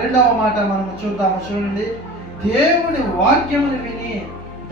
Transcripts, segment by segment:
రెండవ మాట మనం చూద్దాము. చూడండి, దేవుని వాక్యమును విని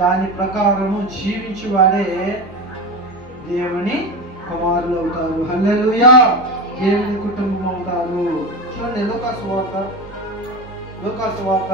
దాని ప్రకారము జీవించువాడే దేవుని కుమారులు అవుతారు. హల్లెలూయా. దేవుని కుటుంబం అవుతారు. చూడండి, లూకాసు వార్త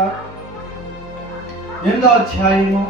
8వ అధ్యాయము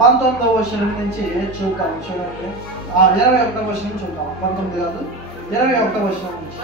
19వ వచనం నుంచి చూద్దాం. చూడండి, 21వ వచనం చూద్దాం. 19 కాదు, 21వ వచనం నుంచి.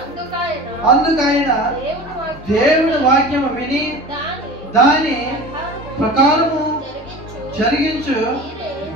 అందుకైన దేవుని వాక్యము విని దాని ప్రకారము జరిగించు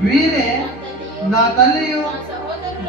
వీరే నా తల్లియు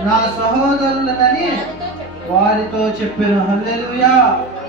నా సహోదరులనని వారితో చెప్పాను. హల్లెలూయా.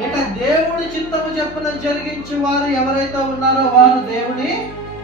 ఇక దేవుడి చిత్తము చెప్పున జరిగించి వారు ఎవరైతే ఉన్నారో వారు దేవుని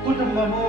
కుటుంబము.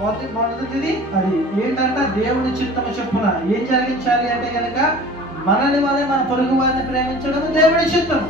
మొదటిది అది ఏంటంటే దేవుని చిత్తము చెప్పున ఏం జరిగించాలి అంటే కనుక మనని వలె మన పొరుగు వారిని ప్రేమించడం దేవుడి చిత్తము,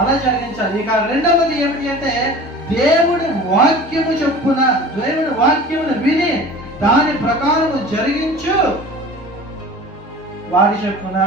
అలా జరిగించాలి. ఇక రెండవది ఏమిటి అంటే దేవుని వాక్యము చెప్పున, దేవుని వాక్యమును విని దాని ప్రకారము జరిగించు వారి చెప్పున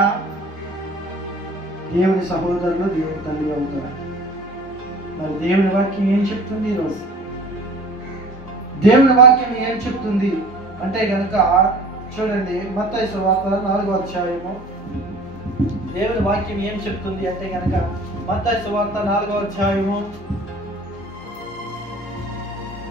దేవుని సహోదరులు దేవుని తల్లి అవుతారు. మరి దేవుని వాక్యం ఏం చెప్తుంది ఈరోజు? దేవుని వాక్యం ఏం చెప్తుంది అంటే గనక చూడండి, మత్తయి సువార్త 4వ అధ్యాయము. దేవుని వాక్యం ఏం చెప్తుంది అంటే గనక మత్తయి సువార్త 4వ అధ్యాయము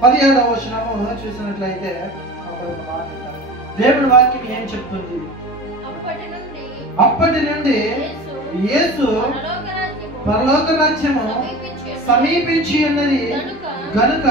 17వ వచనము చూసినట్లయితే దేవుని వాక్యం ఏం చెప్తుంది? అప్పటి నుండి యేసు పరలోక రాజ్యము సమీపించి ఉన్నది గనుక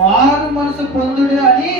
మారు మనసు పొందుడు అని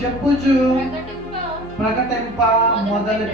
చెప్పుచు ప్రకటింప మొదలు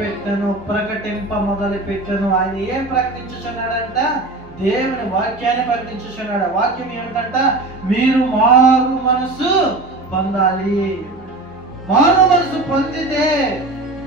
పెట్టను. ఆయన ఏం ప్రకటించుచున్నాడంట? దేవుని వాక్యాన్ని ప్రకటించుచున్నాడు. వాక్యం ఏమిటంట? మీరు మారు మనసు పొందాలి. మారు మనసు పొందితే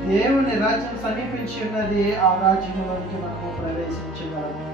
దేవుని రాజ్యం సమీపించి ఉన్నది, ఆ రాజ్యంలోనికి మనము ప్రవేశించగలము.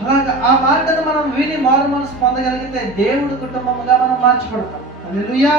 అలాగా ఆ మాటను మనం విని మారు మనసు పొందగలిగితే దేవుడి కుటుంబముగా మనం మార్చబడతాం. హల్లెలూయా.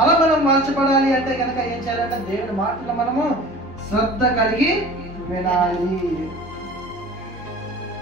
అలా మనం మార్చబడాలి అంటే కనుక ఏం చేయాలంటే దేవుని మాటలు మనము శ్రద్ధ కలిగి వినాలి.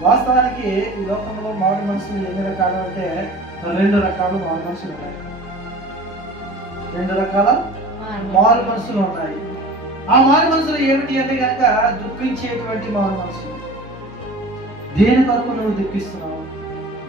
వాస్తవానికి ఈ లోకంలో మారు మనసులు ఎన్ని రకాలు అంటే 2 రకాలు మారు మనసులు ఉన్నాయి. 2 రకాల మారు మనసులు ఉన్నాయి. ఆ మారు మనసులు ఏమిటి అంటే కనుక దుఃఖించేటువంటి మారు మనసులు. దేని కొరకు నువ్వు దుఃఖిస్తున్నావు?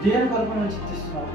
దేని కొరకు నువ్వు చింతిస్తున్నావు?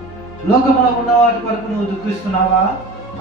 లోకంలో ఉన్న వాటి కొరకు నువ్వు దుఃఖిస్తున్నావా?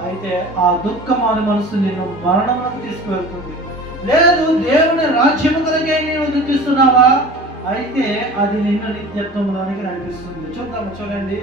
అయితే ఆ దుఃఖ మారు మనసు నిన్ను మరణంలోకి తీసుకువెళ్తుంది. లేదు, దేవుని రాజ్యము కొరకే నీవు దుఃఖిస్తున్నావా? అయితే అది నిన్ను నిత్యత్వంలోనికి నడిపిస్తుంది. చూడండి,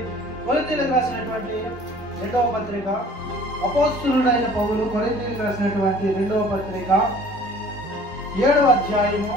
కొరింథీయులకు రాసినటువంటి 2వ పత్రిక, అపోస్తలుడైన పౌలు కొరింథీయులకు రాసినటువంటి 2వ పత్రిక 7వ అధ్యాయము.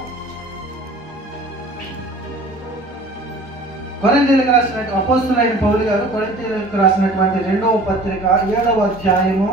కొరింథీయులకు రాసినటువంటి అపోస్తలుడైన పౌలు గారు కొరింథీయులకు రాసినటువంటి 2వ పత్రిక 7వ అధ్యాయము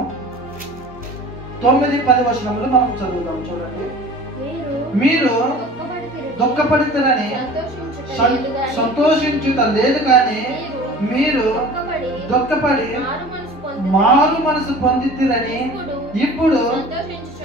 9-10 వచనములు మనం చదువుతాం. చూడండి, మీరు దుఃఖపడితేనని సంతోషించుట లేదు, కానీ మీరు దుఃఖపడి మారు మనసు పొందితిరని ఇప్పుడు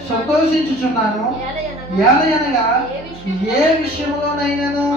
సంతోషించుచున్నాను. ఏలయనగా ఏ విషయంలోనైనాను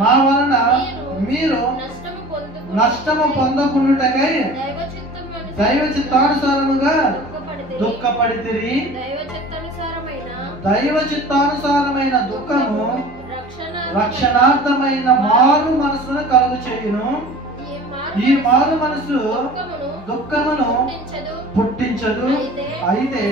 మా వలన మీరు నష్టము పొందకుండుటకై దైవ చిత్తానుసారముగా దుఃఖపడితిరి. దైవ చిత్తానుసారమైన దుఃఖము రక్షణార్థమైన మారు మనసును కలుగు చేయును. ఈ మారు మనసు దుఃఖమును పుట్టించదు, అయితే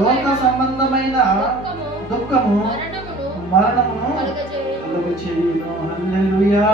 లోక సంబంధమైన దుఃఖము మరణమును కలుగు చేయును. హల్లెలూయా.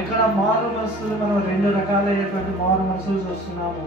ఇక్కడ మారు మనసులు మనం 2 రకాలైనటువంటి మారు మనసులు చూస్తున్నాము.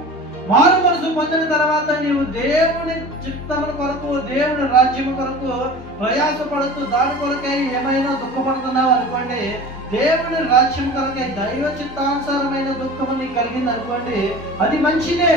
మారు మనసు పొందిన తర్వాత నీవు దేవుని చిత్తముల కొరకు, దేవుని రాజ్యము కొరకు ప్రయాసపడుతూ దాని కొరకై ఏమైనా దుఃఖపడుతున్నావు అనుకోండి, దేవుని రాజ్యం కొరకై దైవ చిత్తానుసారమైన దుఃఖము నీకు కలిగింది అనుకోండి, అది మంచిదే.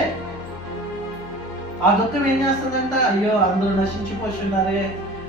ఆ దుఃఖం ఏం చేస్తుందంట? అయ్యో అందరూ నశించిపోతున్నారే,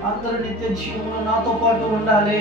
అందరూ నిత్య జీవములో నాతో పాటు ఉండాలి,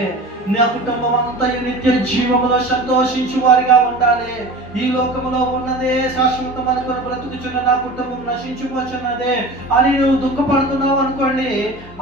నా కుటుంబం అంతా నిత్య జీవములో సంతోషించు వారిగా ఉండాలి. ఈ లోకములో ఉన్నదే శాశ్వతం అనుకుని బ్రతుకుచున్న నా కుటుంబం నశించిపోచున్నదే అని నువ్వు దుఃఖపడుతున్నావు అనుకోండి,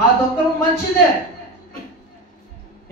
ఆ దుఃఖం మంచిదే.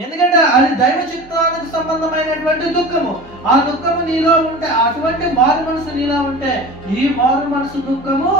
ఎందుకంటే అది దైవ చిత్తానికి సంబంధమైనటువంటి దుఃఖము. ఆ దుఃఖము నీలో ఉంటే, అటువంటి మారు మనసు నీలో ఉంటే, ఈ మారు మనసు దుఃఖము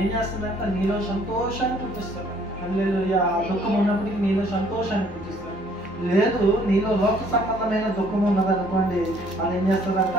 ఏం చేస్తుందంటే నీలో సంతోషాన్ని పుట్టిస్తుంది. హల్లెలూయా. ఆ దుఃఖం ఉన్నప్పటికీ నీలో సంతోషాన్ని పుట్టిస్తుంది. లేదు, నీలో లోక సంబంధమైన దుఃఖం ఉన్నదనుకోండి, అది ఏం చేస్తుందంట?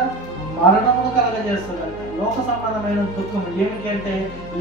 మరణమును కలగజేస్తుందంట. లోక సంబంధమైన దుఃఖం ఏమిటంటే,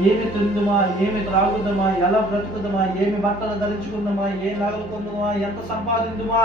ఏమి తిందుమా, ఏమి త్రాగుదామా, ఎలా బ్రతుకుదామా, ఏమి బట్టలు ధరించుకుందామా, ఏ నగలు కొందుమా, ఎంత సంపాదిందుమా,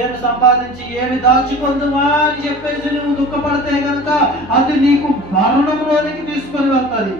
ఏమి సంపాదించి ఏమి దాచుకుందుమా అని చెప్పేసి నువ్వు దుఃఖపడితే కనుక అది నీకు మరణంలోనికి తీసుకొని వెళ్తుంది.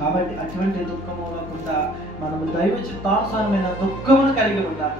కాబట్టి అటువంటి దుఃఖము లేకుండా మనము దైవ చిత్తానుసారమైన దుఃఖమును కలిగి ఉండాలి.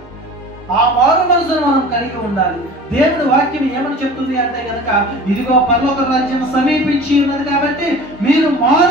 ఆ మారు మనసును మనం కలిగి ఉండాలి. దేవుడి వాక్యం ఏమని చెప్తుంది అంటే కనుక, ఇదిగో పరలోక రాజ్యం సమీపించి ఉన్నది కాబట్టి మీరు మారు